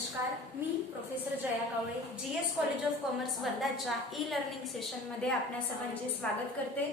नमस्कार, मी professor Jaya Kawale GS college of commerce वर्धाच्या ई लर्निंग सेशन मध्ये आपल्या सर्वांचे स्वागत करते।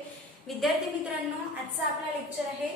विद्यार्थी मित्रांनो, आजचा आपला लेक्चर आहे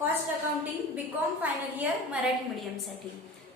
cost accounting BCom final year Marathi medium साठी।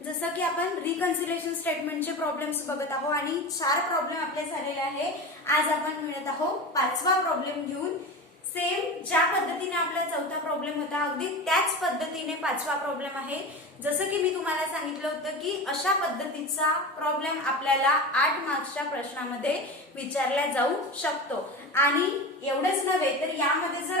जसं की आपण रिकन्सिलेशन स्टेटमेंटचे प्रॉब्लेम्स बघत आहोत आणि 4 प्रॉब्लेम आपले झालेले आहे। आज आपण मिळत आहोत 5वा प्रॉब्लेम घेऊन। सेम ज्या पद्धतीने आपला चौथा प्रॉब्लेम होता अगदी त्याच पद्धतीने 5वा प्रॉब्लेम आहे। जसं की मी तुम्हाला सांगितलं होतं की अशा पद्धतीचा प्रॉब्लेम आपल्याला 8 मार्क्सच्या प्रश्नामध्ये विचारला जाऊ शकतो। आणि एवढंच नव्हे तर यामध्ये जर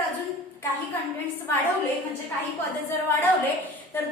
अजून काही कंटेंट्स वाढवले म्हणजे काही पद जर वाढवले तर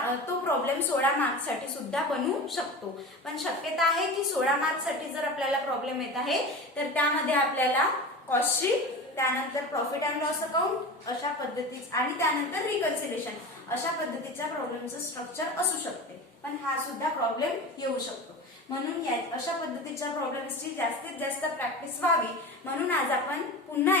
तो प्रॉब्लेम 16 मार्क्ससाठी सुद्धा बनू शकतो। पण शक्यता आहे की 16 मार्क्ससाठी जर आपल्याला प्रॉब्लेम येत आहे तर त्यामध्ये आपल्याला कॉस्ट शीट, त्यानंतर प्रॉफिट अँड लॉस अकाउंट अशा पद्धतीचा आणि त्यानंतर रिकन्सिलेशन अशा पद्धतीच्या प्रॉब्लेमचं स्ट्रक्चर असू शकते। पण हा सुद्धा प्रॉब्लेम येऊ शकतो। म्हणून अशा पद्धतीच्या प्रॉब्लेम्सची जास्तीत जास्त प्रॅक्टिस व्हावी म्हणून आज आपण पुन्हा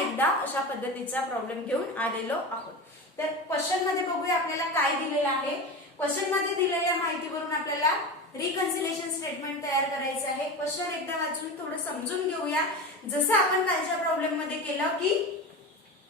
एकदा अशा पद्धतीचा प्रॉब्लेम घेऊन आलेलो आहोत। तर क्वेश्चन मध्ये बघूया आपल्याला काय दिलेलं आहे। क्वेश्चन मध्ये दिलेल्या माहितीवरून आपल्याला रिकन्सिलेशन स्टेटमेंट तयार करायचं आहे। क्वेश्चन एकदा वाचून थोडं समजून घेऊया। जसं आपण कालच्या प्रॉब्लेम मध्ये केलं की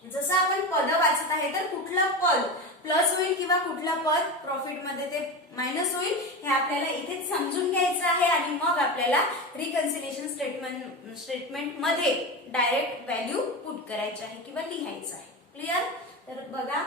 जसं आपण पद वाचत आहे तर कुठलं पद प्लस होईल किंवा कुठलं पद प्रॉफिट मध्ये ते मायनस होईल हे आपल्याला इथे समजून घ्यायचं आहे आणि मग आपल्याला रिकन्सिलेशन स्टेटमेंट मध्ये डायरेक्ट व्हॅल्यू पुट करायची आहे किंवा लिहायचं आहे। क्लिअर? तर बघा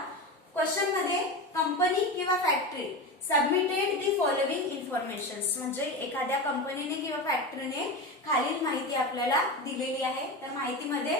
क्वेश्चन मध्ये कंपनी किंवा factory submitted the following informations म्हणजे एखाद्या कंपनीने किंवा फॅक्टरीने खालील माहिती आपल्याला दिलेली आहे। तर माहितीमध्ये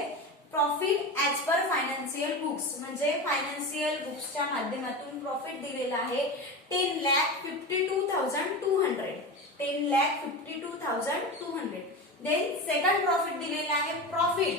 profit as per financial books म्हणजे फायनान्शियल बुक्सच्या माध्यमातून प्रॉफिट दिलेला आहे 10,52,200 10,52,200। देन सेकंड प्रॉफिट दिलेला आहे profit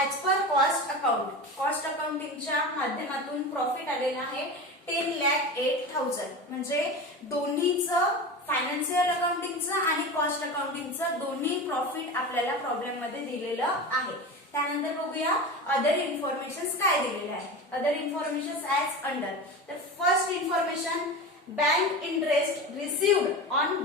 as per cost account, cost अकाउंटिंगच्या माध्यमातून प्रॉफिट आलेला आहे 10,08,000 म्हणजे दोन्हीचं फायनान्शियल अकाउंटिंगचं आणि कॉस्ट अकाउंटिंगचं दोन्ही प्रॉफिट आपल्याला प्रॉब्लेम मध्ये दिलेलं आहे। त्यानंतर बघूया अदर इन्फॉर्मेशन्स काय दिलेले आहे। Other informations as under. तर first information bank interest received on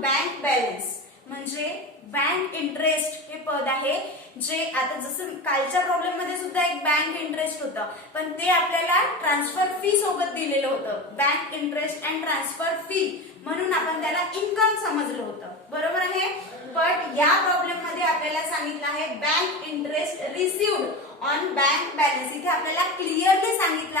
bank balance म्हणजे बँक इंटरेस्ट हे पद आहे जे आता जसं कालच्या प्रॉब्लेम मध्ये सुद्धा एक बँक इंटरेस्ट होतं पण ते आपल्याला ट्रान्सफर फी सोबत दिलेलं होतं। Bank interest and transfer fee म्हणून आपण त्याला इन्कम समजलं होतं, बरोबर आहे। बट या प्रॉब्लेम मध्ये आपल्याला सांगितलं आहे bank interest received on bank balance. इथे आपल्याला क्लिअरली सांगितलं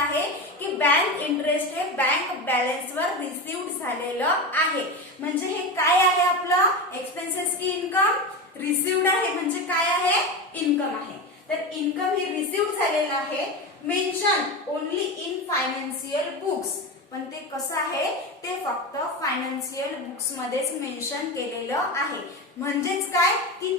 आहे की बँक इंटरेस्ट हे बँक बॅलन्स वर रिसिव्ड झालेलं आहे। म्हणजे हे काय आहे आपलं एक्सपेन्सेस की इन्कम? रिसिव्ड आहे म्हणजे काय आहे? इन्कम आहे। तर इन्कम हे रिसिव्ड झालेलं आहे mention only in financial books. पण ते कसं आहे ते फक्त फायनान्शियल बुक्स मध्येच मेन्शन केलेलं आहे। म्हणजेच काय की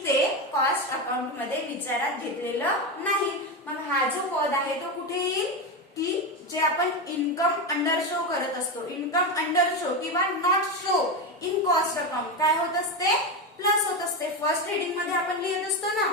ते कॉस्ट अकाउंट मध्ये विचारात घेतलेलं नाही। मग हा जो पद आहे तो कुठे येईल की जे आपण इन्कम अंडर शो करत असतो, इन्कम अंडर शो किंवा not show in cost account काय होत असते? प्लस होत असते। फर्स्ट रीडिंग मध्ये आपण लिहित असतो ना,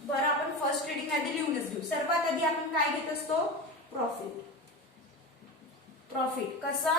बरं आपण फर्स्ट रीडिंग आधी लिहूनच घेऊ। सर्वात आधी आपण काय घेत असतो? प्रॉफिट। प्रॉफिट कसं?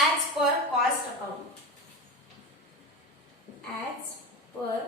As per cost account, as per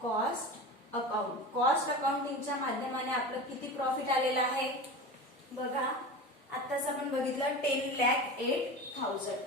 cost account. Cost अकाउंटिंगच्या माध्यमाने आपलं किती प्रॉफिट आलेलं आहे बघा। आताच आपण बघितलं 10,08,000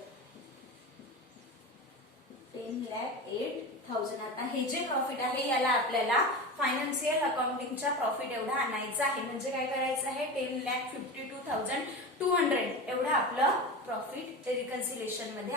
10,08,000। आता हे जे प्रॉफिट आहे याला आपल्याला फायनान्शियल अकाउंटिंगच्या प्रॉफिट एवढा आणायचं आहे। म्हणजे काय करायचं आहे 10,52,200 एवढं आपलं प्रॉफिट रिकन्सिलेशन मध्ये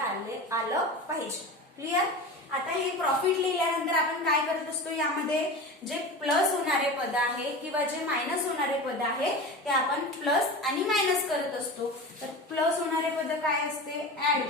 आलं पाहिजे। क्लिअर? आता हे प्रॉफिट लिहिल्यानंतर आपण काय करत असतो यामध्ये जे प्लस होणारे पद आहे किंवा जे मायनस होणारे पद आहे ते आपण प्लस आणि मायनस करत असतो। तर प्लस होणारे पद काय असते? ऍड।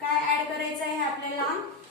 काय ऍड करायचं आहे आपल्याला?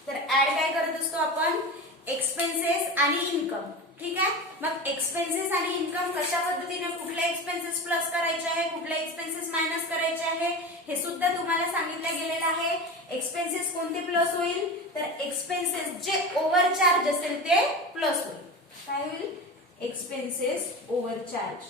तर ऍड काय करत असतो आपण? एक्सपेन्सेस आणि इन्कम। ठीक आहे। मग एक्सपेन्सेस आणि इन्कम कशा पद्धतीने कुठले एक्सपेन्सेस प्लस करायचे आहे, कुठले एक्सपेन्सेस मायनस करायचे आहे हे सुद्धा तुम्हाला सांगितलं गेलेलं आहे। एक्सपेन्सेस कोणते प्लस होईल? तर एक्सपेन्सेस जे ओव्हरचार्ज असेल ते प्लस होईल। काय होईल? एक्सपेन्सेस ओव्हरचार्ज,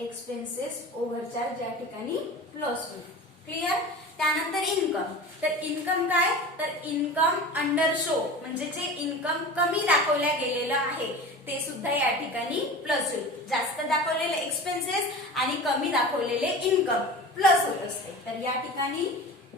एक्सपेन्सेस ओव्हरचार्ज या ठिकाणी प्लस होईल। क्लिअर. त्यानंतर इन्कम. तर इन्कम काय, तर इन्कम अंडर शो म्हणजे जे इन्कम कमी दाखवल्या गेलेलं आहे ते सुद्धा या ठिकाणी प्लस होईल. जास्त दाखवलेले एक्सपेन्सेस आणि कमी दाखवलेले इन्कम प्लस होत असते. तर या ठिकाणी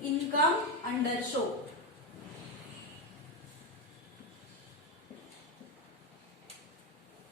इन्कम अंडर शो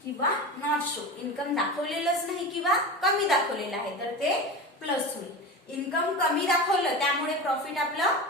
किंवा नॉट शो. इन्कम दाखवलेलंच नाही किंवा कमी दाखवलेलं आहे तर ते प्लस होईल. इन्कम कमी दाखवलं त्यामुळे प्रॉफिट आपलं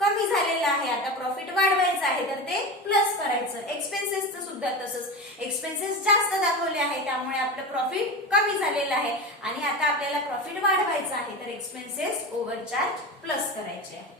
कमी झालेलं आहे. आता प्रॉफिट वाढवायचं आहे तर ते प्लस करायचं. एक्सपेन्सेसचं सुद्धा तसंच. एक्सपेन्सेस जास्त दाखवले आहे त्यामुळे आपलं प्रॉफिट कमी झालेलं आहे आणि आता आपल्याला प्रॉफिट वाढवायचं आहे तर एक्सपेन्सेस ओव्हरचार्ज प्लस करायचे आहे.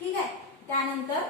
ठीक आहे. त्यानंतर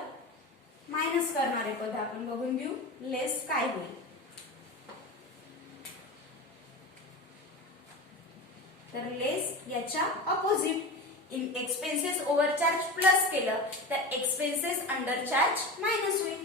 मायनस करणारे पद आपण बघून घेऊ. लेस काय होईल, तर लेस याच्या ऑपोजिट. एक्सपेन्सेस ओव्हरचार्ज प्लस केलं तर एक्सपेन्सेस अंडरचार्ज मायनस होईल.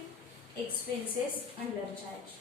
एक्सपेन्सेस अंडरचार्ज.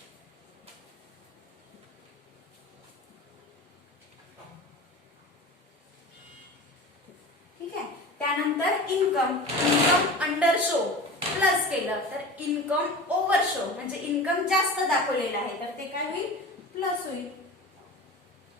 ठीक आहे. त्यानंतर income. Income under show plus केलं तर इन्कम ओव्हर शो म्हणजे इन्कम जास्त दाखवलेलं आहे तर ते काय होईल, प्लस होईल.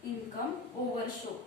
इन्कम ओव्हर शो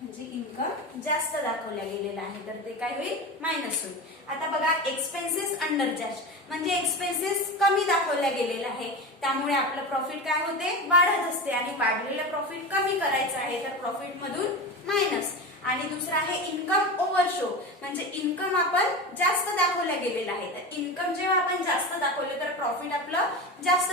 म्हणजे इन्कम जास्त दाखवल्या गेलेला आहे तर ते काय होईल, मायनस होईल. आता बघा एक्सपेन्सेस अंडरचार्ज म्हणजे एक्सपेन्सेस कमी दाखवल्या गेलेला आहे त्यामुळे आपलं प्रॉफिट काय होते, वाढत असते आणि वाढलेलं प्रॉफिट कमी करायचं आहे तर प्रॉफिट मधून मायनस. आणि दुसरा आहे इन्कम ओव्हर शो म्हणजे इन्कम आपण जास्त दाखवल्या गेलेला आहे तर इन्कम जेव्हा आपण जास्त दाखवलं तर प्रॉफिट आपलं जास्त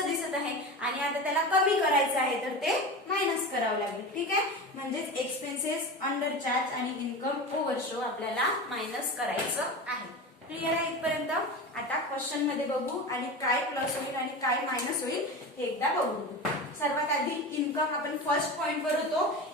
दिसत आहे आणि आता त्याला कमी करायचं आहे तर ते मायनस करावं लागेल. ठीक आहे. म्हणजेच एक्सपेन्सेस अंडरचार्ज आणि इन्कम ओव्हर शो आपल्याला मायनस करायचं आहे. क्लिअर आहे इथपर्यंत. आता क्वेश्चन मध्ये बघू आणि काय प्लस होईल आणि काय मायनस होईल हे एकदा बघू. सर्वात आधी इन्कम आपण फर्स्ट पॉइंट वर होतो.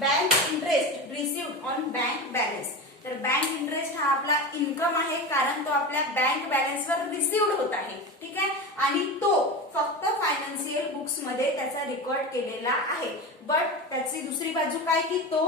Bank interest received on bank balance. तर बँक इंटरेस्ट हा आपला इन्कम आहे कारण तो आपल्या बँक बॅलन्स वर रिसिव्ड होत आहे. ठीक आहे. आणि तो फक्त फायनान्शियल बुक्स मध्ये त्याचा रेकॉर्ड केलेला आहे. बट त्याची दुसरी बाजू काय की तो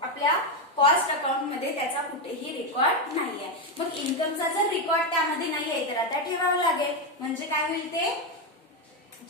आपल्या कॉस्ट अकाउंट मध्ये त्याचा कुठेही रेकॉर्ड नाही आहे. मग इन्कमचा जर रेकॉर्ड त्यामध्ये नाही आहे तर आता ठेवावं लागेल. म्हणजे काय होईल, ते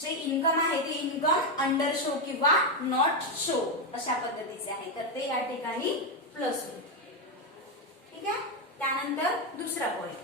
जे इन्कम आहे ते इन्कम अंडर शो किंवा नॉट शो अशा पद्धतीचे आहे तर ते या ठिकाणी प्लस होईल. ठीक आहे. त्यानंतर दुसरा point,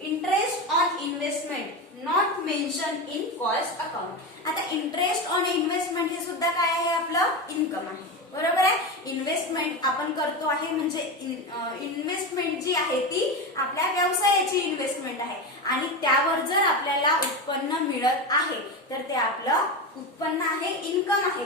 interest on investment not mention in cost account. आता इंटरेस्ट ऑन इन्व्हेस्टमेंट हे सुद्धा काय आहे, आपलं इन्कम आहे. बरोबर आहे. इन्व्हेस्टमेंट आपण करतो आहे म्हणजे इन्व्हेस्टमेंट जी आहे ती आपल्या व्यवसायाची इन्व्हेस्टमेंट आहे आणि त्यावर जर आपल्याला उत्पन्न मिळत आहे तर ते आपलं उत्पन्न आहे, इन्कम आहे.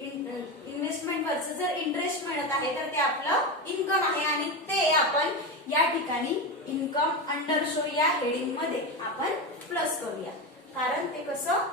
इन्व्हेस्टमेंट वरचं जर इंटरेस्ट मिळत आहे तर ते आपलं इन्कम आहे आणि ते आपण या ठिकाणी इन्कम अंडर शो या हेडिंग मध्ये आपण प्लस करूया कारण ते कसं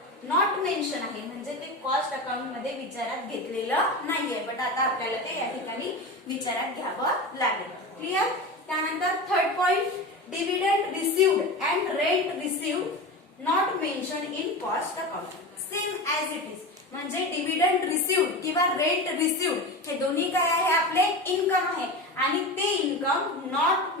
नॉट मेन्शन आहे म्हणजे ते कॉस्ट अकाउंट मध्ये विचारात घेतलेलं नाहीये. बट आता आपल्याला ते या ठिकाणी विचारात घ्यावं लागेल. क्लिअर. त्यानंतर third point, dividend received and rent received not mention in cost account. Same as it is म्हणजे डिव्हिडंड रिसिव्ड किंवा रेंट रिसिव्ड हे दोन्ही काय आहे, आपले इन्कम आहे आणि ते income not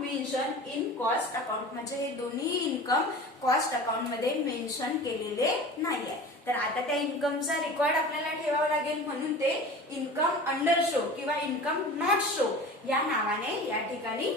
mention in cost account म्हणजे हे दोन्ही इन्कम कॉस्ट अकाउंट मध्ये मेन्शन केलेले नाहीये. तर आता त्या इन्कमचा रेकॉर्ड आपल्याला ठेवावा लागेल म्हणून ते इन्कम अंडर शो किंवा इन्कम नॉट शो या नावाने या ठिकाणी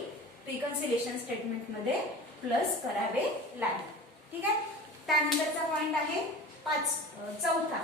रिकन्सिलेशन स्टेटमेंट मध्ये प्लस करावे लागेल. ठीक आहे. त्यानंतरचा पॉइंट आहे चौथा,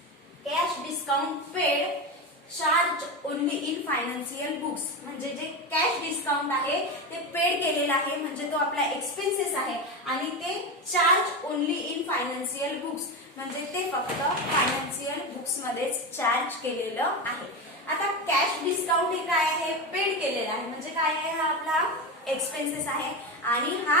cash discount paid charge only in financial books म्हणजे जे कॅश डिस्काउंट आहे ते पेड केलेलं आहे म्हणजे तो आपला एक्सपेन्सेस आहे आणि ते charge only in financial books म्हणजे ते फक्त फायनान्शियल बुक्स मध्येच चार्ज केलेलं आहे. आता कॅश डिस्काउंट हे काय आहे, पेड केलेलं आहे म्हणजे काय आहे, हा आपला एक्सपेन्सेस आहे आणि हा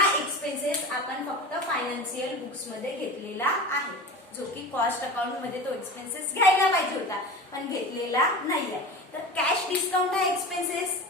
एक्सपेन्सेस आपण फक्त फायनान्शियल बुक्स मध्ये घेतलेला आहे जो की कॉस्ट अकाउंट मध्ये तो एक्सपेन्सेस घ्यायला पाहिजे होता पण घेतलेला नाहीये. तर कॅश डिस्काउंट हा एक्सपेन्सेस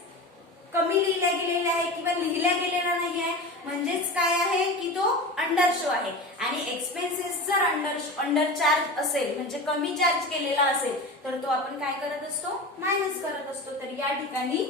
कमी लिहिला गेलेला आहे किंवा लिहिला गेलेला नाही आहे म्हणजेच काय आहे की तो अंडर शो आहे आणि एक्सपेन्सेस जर अंडर चार्ज असेल म्हणजे कमी चार्ज केलेला असेल तर तो आपण काय करत असतो, मायनस करत असतो. तर या ठिकाणी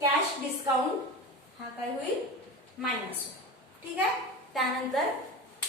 कॅश डिस्काउंट हा काय होईल मायनस. ठीक आहे. त्यानंतर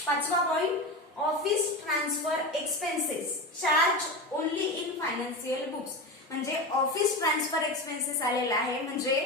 पाचवा point office transfer expenses charge only in financial books. म्हणजे ऑफिस ट्रान्सफर एक्सपेन्सेस आलेला आहे म्हणजे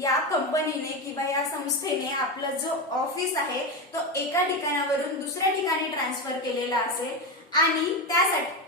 या कंपनीने किंवा या संस्थेने आपलं जो ऑफिस आहे तो एका ठिकाणावरून दुसऱ्या ठिकाणी ट्रान्सफर केलेला असेल आणि त्यासाठी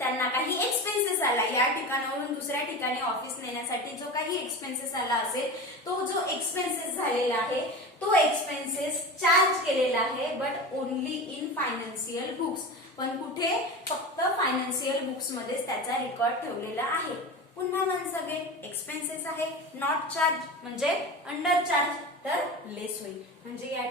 त्यांना काही एक्सपेन्सेस आला. या ठिकाणावरून दुसऱ्या ठिकाणी ऑफिस नेण्यासाठी जो काही एक्सपेन्सेस आला असेल तो जो एक्सपेन्सेस झालेला आहे तो एक्सपेन्सेस चार्ज केलेला आहे but only in financial books. पण कुठे फक्त फायनान्शियल बुक्स मध्येच त्याचा रेकॉर्ड ठेवलेला आहे. पुन्हा वन्स अगेन एक्सपेन्सेस आहे नॉट चार्ज म्हणजे अंडर चार्ज तर लेस होईल. म्हणजे या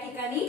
ठिकाणी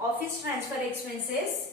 ऑफिस ट्रान्सफर एक्सपेन्सेस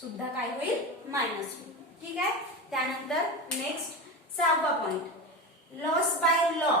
सुद्धा काय होईल मायनस होईल. ठीक आहे. त्यानंतर नेक्स्ट 6वा point loss by law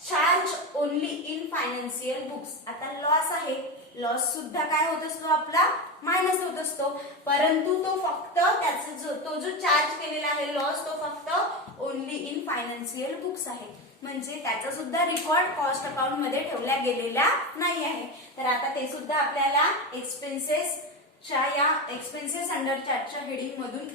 charge only in financial books. आता लॉस आहे लॉस सुद्धा काय होत असतो आपला मायनस होत असतो परंतु तो फक्त त्याचा तो जो चार्ज केलेला आहे लॉस तो फक्त ओनली इन फायनान्शियल बुक्स आहे. म्हणजे त्याचा सुद्धा रेकॉर्ड कॉस्ट अकाउंट मध्ये ठेवला गेलेला नाही आहे. तर आता ते सुद्धा आपल्याला एक्सपेन्सेसच्या या एक्सपेन्सेस अंडर चार्जच्या हेडिंग मधून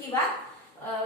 किंवा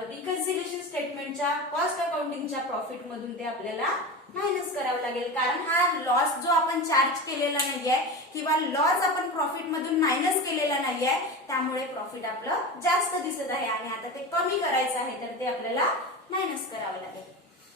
रिकन्सिलिएशन स्टेटमेंटच्या कॉस्ट अकाउंटिंगच्या प्रॉफिट मधून ते आपल्याला मायनस करावं लागेल. कारण हा लॉस जो आपण चार्ज केलेला नाहीये किंवा लॉस आपण प्रॉफिट मधून मायनस केलेला नाहीये त्यामुळे प्रॉफिट आपलं जास्त दिसत आहे आणि आता ते कमी करायचं आहे तर ते आपल्याला मायनस करावं लागेल.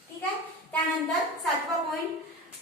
ठीक आहे. त्यानंतर 7वा point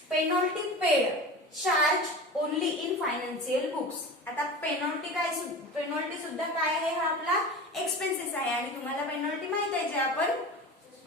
penalty paid charge only in financial books. आता पेनॉल्टी सुद्धा काय आहे हा आपला एक्सपेन्सेस आहे आणि तुम्हाला पेनॉल्टी माहित आहे जे आपण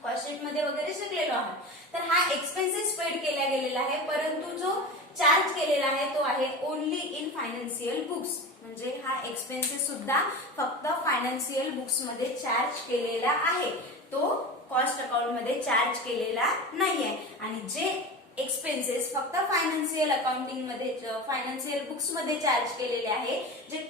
कॉस्ट शीट मध्ये वगैरे शिकलेलो आहोत. तर हा एक्सपेन्सेस पेड केला गेलेला आहे परंतु जो चार्ज केलेला आहे तो आहे ओनली इन फायनान्शियल बुक्स. म्हणजे हा एक्सपेन्सेस सुद्धा फक्त फायनान्शियल बुक्स मध्ये चार्ज केलेला आहे तो कॉस्ट अकाउंट मध्ये चार्ज केलेला नाहीये. आणि जे एक्सपेन्सेस फक्त फायनान्शियल अकाउंटिंग मध्ये फायनान्शियल बुक्स मध्ये चार्ज केलेले आहे जे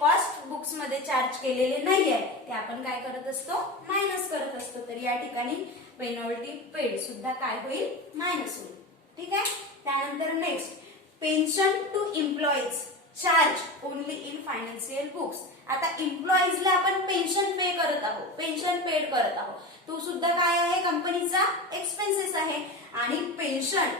कॉस्ट बुक्स मध्ये चार्ज केलेले नाहीये ते आपण काय करत असतो मायनस करत असतो. तर या ठिकाणी पेनॉल्टी पेड सुद्धा काय होईल मायनस होईल. ठीक आहे. त्यानंतर next pension to employees charge only in financial books. आता एम्प्लॉईजला आपण पेन्शन पे करत आहोत पेन्शन पेड करत आहोत तो सुद्धा काय आहे कंपनीचा एक्सपेन्सेस आहे आणि पेन्शन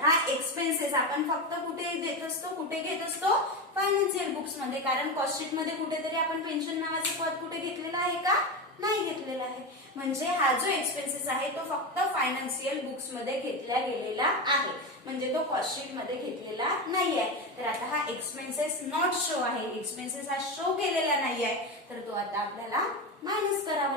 हा एक्सपेन्सेस आपण फक्त कुठे देत असतो कुठे घेत असतो फायनान्शियल बुक्स मध्ये. कारण कॉस्ट शीट मध्ये कुठेतरी आपण पेन्शन नावाचं पद कुठे घेतलेलं आहे का नाही घेतलेला आहे. म्हणजे हा जो एक्सपेन्सेस आहे तो फक्त फायनान्शियल बुक्स मध्ये घेतला गेलेला आहे म्हणजे तो कॉस्ट शीट मध्ये घेतलेला नाहीये. तर आता हा एक्सपेन्सेस नॉट शो आहे एक्सपेन्सेस हा शो केलेला नाहीये तर तो आता आपल्याला मायनस करावा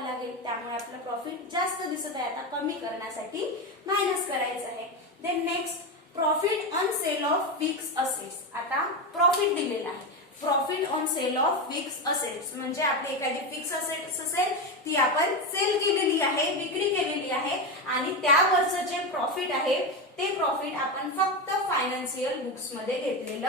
लागेल. त्यामुळे आपलं प्रॉफिट जास्त दिसत आहे आता कमी करण्यासाठी मायनस करायचं आहे. Then next profit on sale of fix assets. आता प्रॉफिट दिलेला आहे profit on sale of fix assets म्हणजे आपली एखादी फिक्स असेट्स असेल ती आपण सेल केलेली आहे विक्री केलेली आहे आणि त्यावरचं जे प्रॉफिट आहे ते प्रॉफिट आपण फक्त फायनान्शियल बुक्स मध्ये घेतलेलं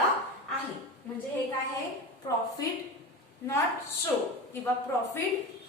आहे. म्हणजे हे काय आहे प्रॉफिट नॉट शो किंवा प्रॉफिट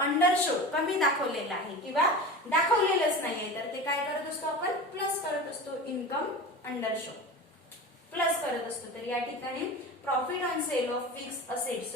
अंडर शो कमी दाखवलेला आहे किंवा दाखवलेलंच नाहीये तर ते काय करत असतो आपण प्लस करत असतो इन्कम अंडर शो प्लस करत असतो. तर या ठिकाणी profit on sale of fix assets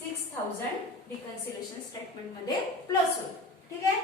₹6,000 reconciliation statement मध्ये प्लस होईल. ठीक आहे.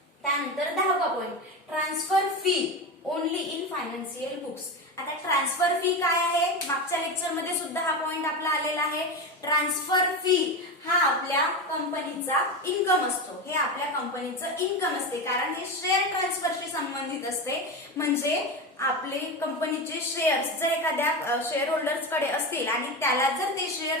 त्यानंतर 10वा point transfer fee only in financial books. आता ट्रान्सफर फी काय आहे मागच्या लेक्चर मध्ये सुद्धा हा पॉइंट आपला आलेला आहे. ट्रान्सफर फी हा आपल्या कंपनीचा इन्कम असतो हे आपल्या कंपनीचं इन्कम असते कारण हे शेअर ट्रान्सफरशी संबंधित असते. म्हणजे आपले कंपनीचे शेअर्स जर एखाद्या शेअर होल्डर्स कडे असतील आणि त्याला जर ते शेअर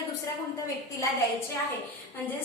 दुसऱ्या कोणत्या व्यक्तीला द्यायचे आहे म्हणजे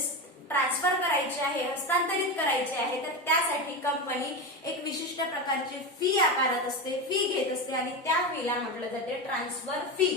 ट्रान्सफर करायचे आहे हस्तांतरित करायचे आहे तर त्यासाठी कंपनी एक विशिष्ट प्रकारची फी आकारत असते फी घेत असते आणि त्या फीला म्हटलं जाते ट्रान्सफर फी.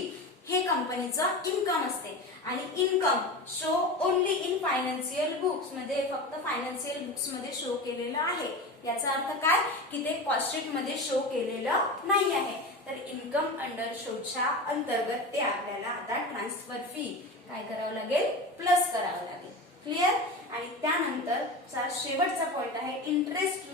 हे कंपनीचं इन्कम असते आणि income show only in financial books म्हणजे फक्त फायनान्शियल बुक्स मध्ये शो केलेलं आहे. याचा अर्थ काय की ते कॉस्ट शीट मध्ये शो केलेलं नाही आहे. तर इन्कम अंडर शोच्या अंतर्गत ते आपल्याला आता ट्रान्सफर फी काय करावं लागेल प्लस करावं लागेल. क्लिअर. आणि त्यानंतरचा शेवटचा पॉइंट आहे interest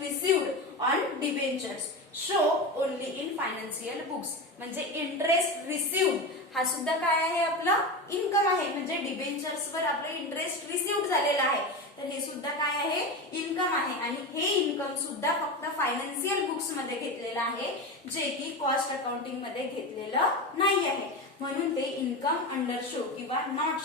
received on debentures show only in financial books. म्हणजे इंटरेस्ट रिसिव्ड हा सुद्धा काय आहे, आपला इन्कम आहे. म्हणजे डिबेंचर्सवर आपलं इंटरेस्ट रिसिव्ड झालेला आहे, तर हे सुद्धा काय आहे, इन्कम आहे. आणि हे इन्कम सुद्धा फक्त फायनान्शियल बुक्स मध्ये घेतलेलं आहे, जे की कॉस्ट अकाउंटिंग मध्ये घेतलेलं नाही आहे. म्हणून ते इन्कम अंडर शो किंवा नॉट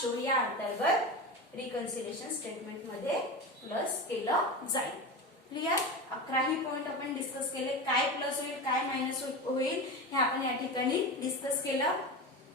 शो या अंतर्गत रिकन्सिलेशन स्टेटमेंट मध्ये प्लस केलं जाईल. क्लिअर. 11ही पॉइंट आपण डिस्कस केले. काय प्लस होईल, काय मायनस होईल हे आपण या ठिकाणी डिस्कस केलं.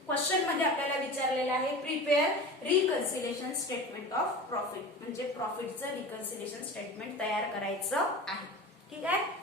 क्वेश्चन मध्ये आपल्याला विचारलेलं आहे prepare reconciliation statement of profit. म्हणजे प्रॉफिटचं रिकन्सिलेशन स्टेटमेंट तयार करायचं आहे. ठीक आहे.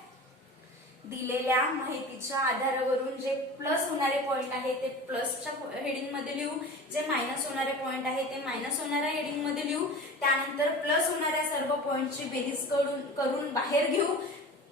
दिलेल्या माहितीच्या आधारावरून जे प्लस होणारे पॉइंट आहे ते प्लसच्या हेडिंग मध्ये लिहू, जे मायनस होणारे पॉइंट आहे ते मायनस होणाऱ्या हेडिंग मध्ये लिहू. त्यानंतर प्लस होणाऱ्या सर्व पॉइंटची बेरीज करून बाहेर घेऊ.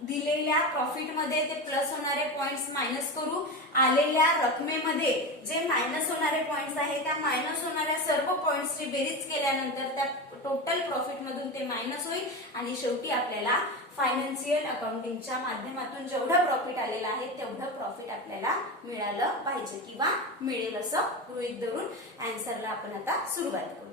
दिलेल्या प्रॉफिट मध्ये ते प्लस होणारे पॉइंट्स मायनस करू. आलेल्या रकमेमध्ये जे मायनस होणारे पॉइंट्स आहे त्या मायनस होणाऱ्या सर्व पॉइंट्सची बेरीज केल्यानंतर त्या टोटल प्रॉफिट मधून ते मायनस होईल. आणि शेवटी आपल्याला फायनान्शियल अकाउंटिंगच्या माध्यमातून जेवढं प्रॉफिट आलेलं आहे तेवढं प्रॉफिट आपल्याला मिळालं पाहिजे किंवा मिळेल असं गृहीत धरून आन्सरला आपण आता सुरुवात करू.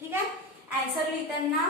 ठीक आहे. आन्सर लिहिताना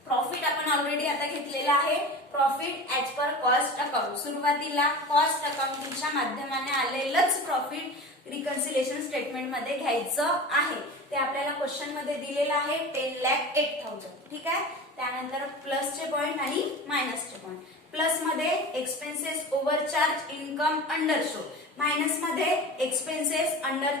प्रॉफिट आपण ऑलरेडी आता घेतलेला आहे. Profit as per cost account. सुरुवातीला कॉस्ट अकाउंटिंगच्या माध्यमाने आलेलंच प्रॉफिट रिकन्सिलेशन स्टेटमेंट मध्ये घ्यायचं आहे. ते आपल्याला क्वेश्चन मध्ये दिलेलं आहे 10,08,000. ठीक आहे. त्यानंतर प्लसचे पॉइंट आणि मायनसचे पॉइंट. प्लस मध्ये expenses over charge income under show. Minus मध्ये एक्सपेन्सेस अंडर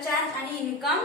चार्ज आणि इन्कम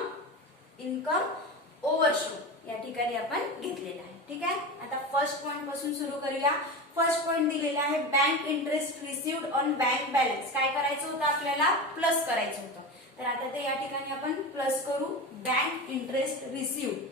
ओव्हर शो या ठिकाणी आपण घेतलेला आहे. ठीक आहे. आता फर्स्ट पॉइंट पासून सुरू करूया. फर्स्ट पॉइंट दिलेला आहे bank interest received on bank balance. काय करायचं होतं आपल्याला, प्लस करायचं होतं. तर आता ते या ठिकाणी आपण प्लस करू. Bank interest received,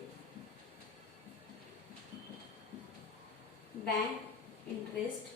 bank interest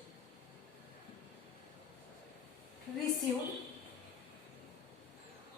received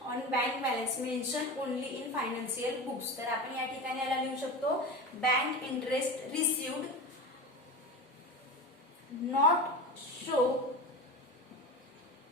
on bank balance mention only in financial books. तर आपण या ठिकाणी याला लिहू शकतो bank interest received not show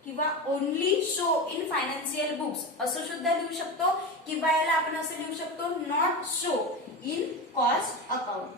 किंवा only show in financial books असं सुद्धा लिहू शकतो. किंवा याला आपण असं लिहू शकतो not show in cost account.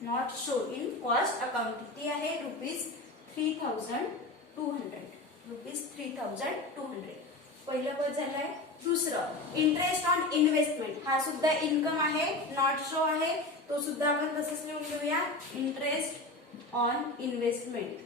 Not show in cost account किती आहे, ₹3,200. ₹3,200. पहिलं पद झालंय. दुसरं इंटरेस्ट ऑन इन्व्हेस्टमेंट. हा सुद्धा इन्कम आहे, नॉट शो आहे. तो सुद्धा आपण तसंच लिहून घेऊया. Interest on investment.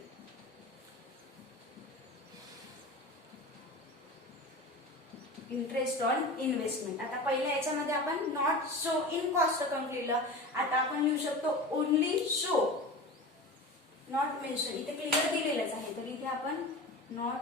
Interest on investment. आता पहिल्या याच्यामध्ये आपण not show in cost account लिहिलं. आता आपण लिहू शकतो ओनली शो नॉट मेन्शन. इथे क्लिअर दिलेलंच आहे, तर इथे आपण नॉट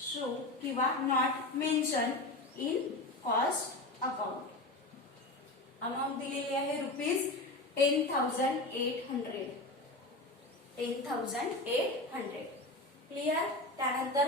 शो किंवा not mention in cost account. Amount दिलेली आहे ₹10,800. 10,800. क्लिअर. त्यानंतर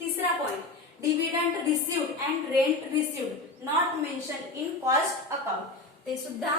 तिसरा point dividend received and rent received not mention in cost account. ते सुद्धा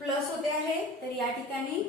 प्लस होते आहे. तर या ठिकाणी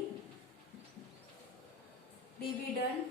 डिव्हिडंड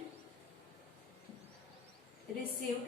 रिसिव्ड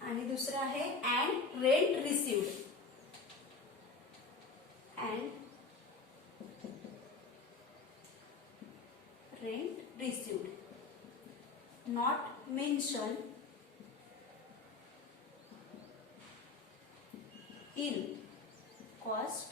आणि दुसरं आहे and rent received. And rent received not mention in cost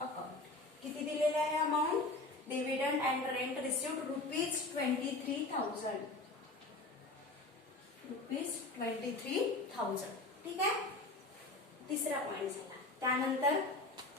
account. किती दिलेले आहे amount, dividend and rent received ₹23,000. ₹23,000. ठीक आहे. तिसरा पॉइंट झाला. त्यानंतर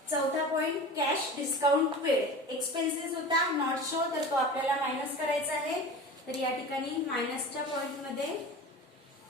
चौथा point cash discount paid. Expenses होता नॉट शो, तर तो आपल्याला मायनस करायचा आहे. तर या ठिकाणी मायनसच्या पॉइंट मध्ये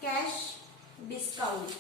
कॅश डिस्काउंट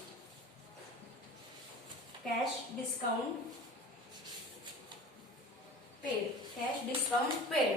पेड.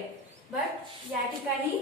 बट या ठिकाणी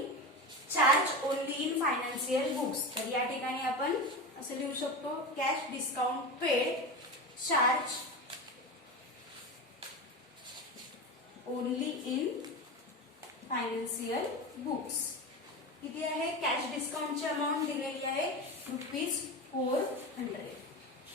charge only in financial books. तर या ठिकाणी आपण असं लिहू शकतो cash discount paid charge only in financial books. किती आहे कॅश डिस्काउंटची अमाऊंट दिलेली आहे ₹400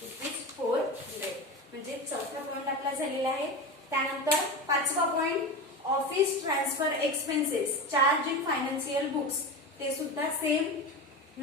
₹400 म्हणजे चौथा पॉइंट आपला झालेला आहे. त्यानंतर पाचवा point office transfer expenses charge in financial books ते सुद्धा सेम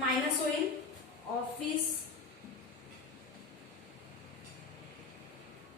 मायनस होईल. ऑफिस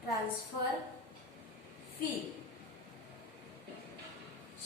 ट्रान्सफर फी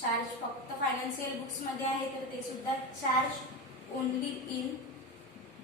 चार्ज फक्त फायनान्शियल बुक्स मध्ये आहे तर ते सुद्धा charge only in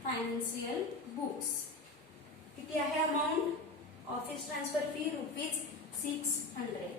financial books. किती आहे अमाऊंट ऑफिस ट्रान्सफर फी ₹600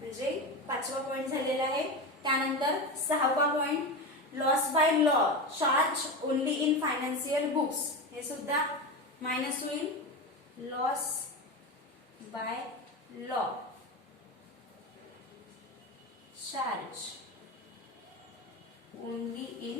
म्हणजे पाचवा पॉइंट झालेला आहे. त्यानंतर सहावा point loss by law charge only in financial books हे सुद्धा मायनस होईल. Loss by law charge only in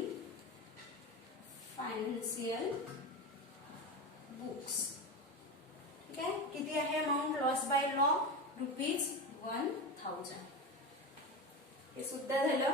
financial books. ठीक आहे. किती आहे अमाऊंट लॉस बाय लॉ ₹1000 हे सुद्धा झालं.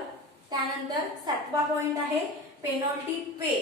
त्यानंतर सातवा पॉइंट आहे penalty pay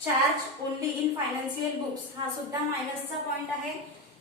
charge only in financial books हा सुद्धा मायनसचा पॉइंट आहे.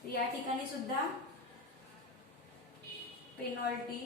या ठिकाणी सुद्धा penalty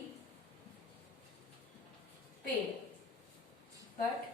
paid but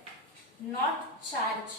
not charge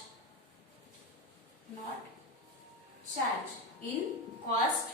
in cost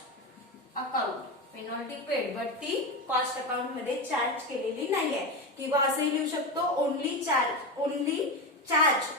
account. Penalty paid but ती कॉस्ट अकाउंट मध्ये चार्ज केलेली नाहीये. किंवा असंही लिहू शकतो only charge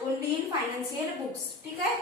only in financial books. ठीक आहे.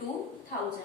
₹2000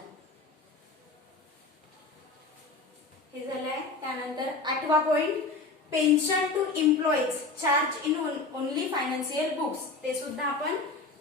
हे झालंय. त्यानंतर आठवा point pension to employees charge in only financial books ते सुद्धा आपण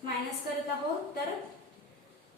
मायनस करत आहोत. तर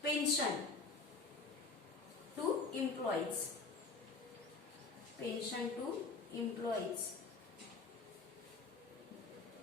pension to employees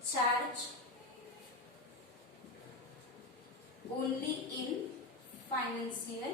charge only in financial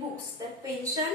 books तर पेन्शन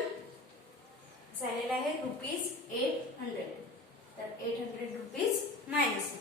झालेला आहे ₹800 तर ₹800 मायनस.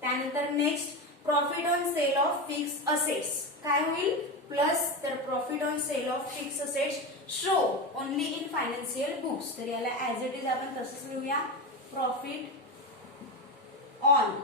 त्यानंतर next profit on sale of fix assets काय होईल प्लस. तर profit on sale of fix assets show only in financial books तर याला ऍज इट इज आपण तसंच लिहूया. Profit on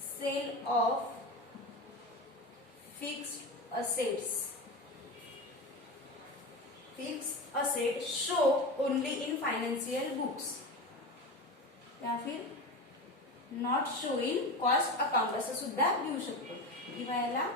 sale of fixed asset show only in financial books या फिर not show in cost account असं सुद्धा लिहू शकतो. किंवा याला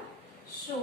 show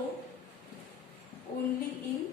only in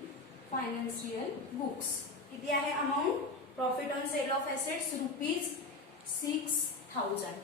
financial books. किती आहे amount profit on sale of assets ₹6000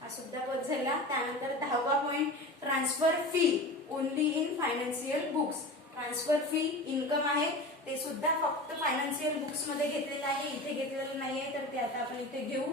हा सुद्धा पद झाला. त्यानंतर 10वा point transfer fee only in financial books. Transfer fee income आहे ते सुद्धा फक्त फायनान्शियल बुक्स मध्ये घेतलेलं आहे. इथे घेतलेलं नाहीये तर ते आता आपण इथे घेऊ.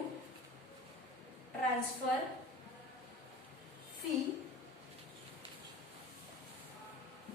Transfer fee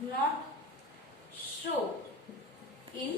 not show in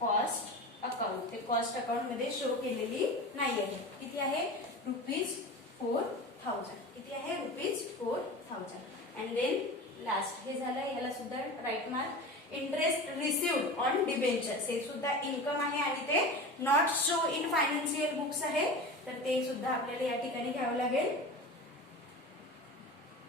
cost account ते कॉस्ट अकाउंट मध्ये शो केलेली नाही आहे. किती आहे ₹4000 किती आहे ₹4000. अँड देन लास्ट हे झालं. याला सुद्धा right mark. Interest received on debentures हे सुद्धा इन्कम आहे आणि ते not show in financial books आहे तर ते सुद्धा आपल्याला या ठिकाणी घ्यावं लागेल.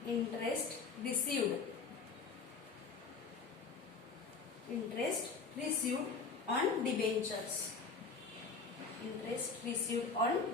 Interest received on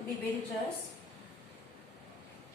debentures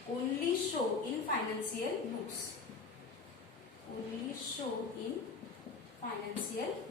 only show in financial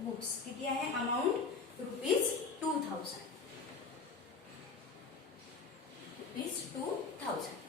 books. किती आहे अमाऊंट ₹2000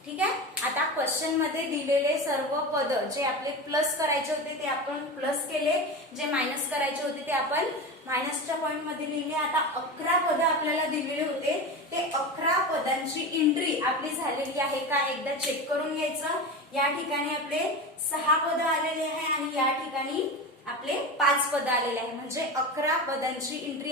ठीक आहे. आता क्वेश्चन मध्ये दिलेले सर्व पद जे आपले प्लस करायचे होते ते आपण प्लस केले, जे मायनस करायचे होते ते आपण मायनसच्या पॉइंट मध्ये लिहिले. आता 11 पद आपल्याला दिलेले होते ते 11 पदांची एंट्री आपली झालेली आहे का एकदा चेक करून घ्यायचं. या ठिकाणी आपले 6 पद आलेले आहे आणि या ठिकाणी आपले 5 पद आलेले आहे, म्हणजे 11 पदांची एंट्री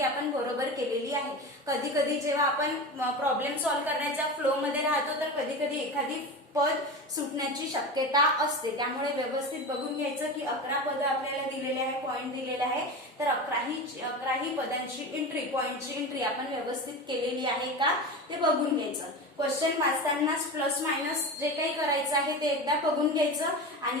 आपण बरोबर केलेली आहे. कधी कधी जेव्हा आपण प्रॉब्लेम सॉल्व्ह करण्याच्या फ्लो मध्ये राहतो तर कधी कधी एखादी पद सुटण्याची शक्यता असते, त्यामुळे व्यवस्थित बघून घ्यायचं की 11 पद आपल्याला दिलेले आहे, पॉइंट दिलेला आहे, तर 11ही पदांची एंट्री, पॉइंटची एंट्री आपण व्यवस्थित केलेली आहे का ते बघून घ्यायचं. क्वेश्चन वाचताना प्लस मायनस जे काही करायचं आहे ते एकदा बघून घ्यायचं आणि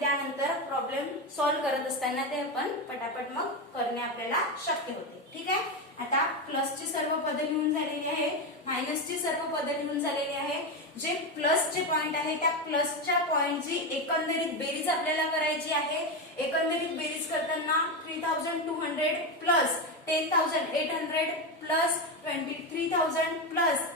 त्यानंतर प्रॉब्लेम सॉल्व्ह करत असताना ते आपण पटापट मग करणे आपल्याला शक्य होते. ठीक आहे. आता प्लसची सर्व पदे लिहून झालेली आहे, मायनसची सर्व पदे लिहून झालेली आहे. जे प्लसचे पॉइंट आहे त्या प्लसच्या पॉइंटची एकंदरीत बेरीज आपल्याला करायची आहे. एकंदरीत बेरीज करताना 3200 plus 10800 plus 23000 plus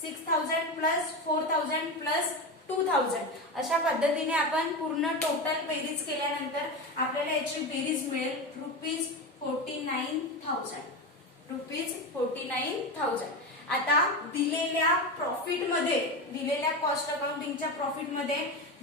6000 plus 4000 plus 2000 अशा पद्धतीने आपण पूर्ण टोटल बेरीज केल्यानंतर आपल्याला याची बेरीज मिळेल ₹49,000. आता दिलेल्या प्रॉफिट मध्ये, दिलेल्या कॉस्ट अकाउंटिंगच्या प्रॉफिट मध्ये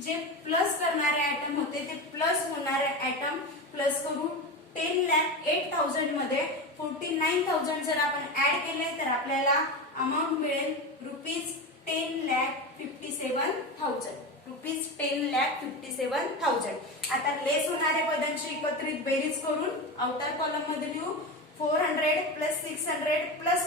जे प्लस करणारे आयटम होते ते प्लस होणारे आयटम प्लस करू 10,08,000 मध्ये 49,000 जर आपण ऍड केले तर आपल्याला अमाउंट मिळेल ₹10,57,000. आता लेस होणाऱ्या पदांची एकत्रित बेरीज करून आउटर कॉलम मध्ये लिहू 400 plus 600 plus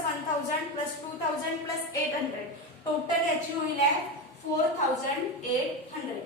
1000 plus 2000 plus 800. Total याची होईल आहे 4800.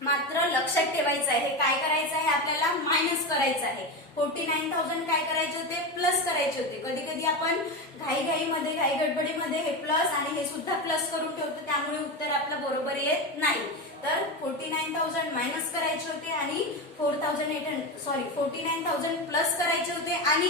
मात्र लक्षात ठेवायचं आहे काय करायचं आहे आपल्याला, मायनस करायचं आहे. 49,000 काय करायचे होते, प्लस करायचे होते. कधी कधी आपण घाईघाईमध्ये, घाई गडबडीमध्ये हे प्लस आणि हे सुद्धा प्लस करून ठेवतो, त्यामुळे उत्तर आपलं बरोबर येत नाही. तर 49,000 मायनस करायचे होते आणि 49,000 प्लस करायचे होते आणि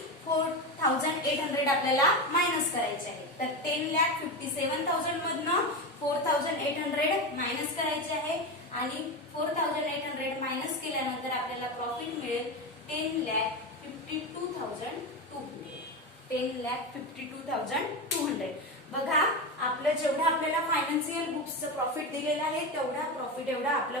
4,800 आपल्याला मायनस करायचे आहे. तर 10,57,000 मधनं 4,800 मायनस करायचे आहे आणि 4,800 मायनस केल्यानंतर आपल्याला प्रॉफिट मिळेल 10,52,200. बघा आपलं जेवढं आपल्याला फायनान्शियल बुक्सचं प्रॉफिट दिलेलं आहे तेवढा प्रॉफिट एवढा आपलं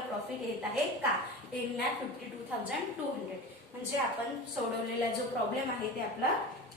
प्रॉफिट येत आहे का, 10,52,200. म्हणजे आपण सोडवलेला जो प्रॉब्लेम आहे ते आपला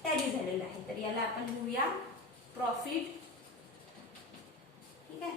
टॅली झालेला आहे. तर याला आपण लिहूया प्रॉफिट, ठीक आहे,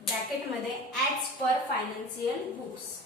ब्रॅकेट मध्ये as per financial books,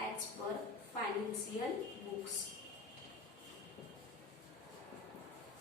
as per financial books.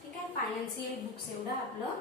ठीक आहे, फायनान्शियल बुक्स एवढं आपलं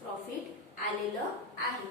प्रॉफिट आलेलं आहे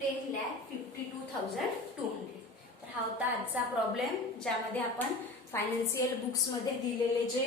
₹10,52,200. तर हा होता आजचा प्रॉब्लेम, ज्यामध्ये आपण फायनान्शियल बुक्स मध्ये दिलेले जे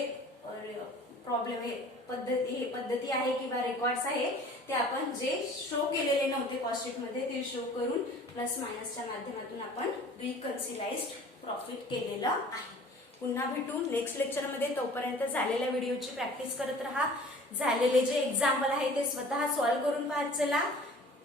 प्रॉब्लेम पद्धती आहे किंवा रेकॉर्ड्स आहे ते आपण जे शो केलेले नव्हते कॉस्टशीट मध्ये ते शो करून प्लस मायनसच्या माध्यमातून आपण रिकन्सिलाइज्ड प्रॉफिट केलेलं आहे. पुन्हा भेटू नेक्स्ट लेक्चर मध्ये. तोपर्यंत झालेल्या व्हिडिओची प्रॅक्टिस करत राहा. झालेले जे एक्झाम्पल आहे ते स्वतः सॉल्व्ह करून पाहत चला.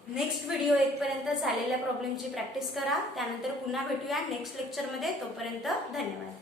नेक्स्ट व्हिडिओ येईपर्यंत झालेल्या प्रॉब्लेमची प्रॅक्टिस करा. त्यानंतर पुन्हा भेटूया नेक्स्ट लेक्चर मध्ये. तोपर्यंत धन्यवाद.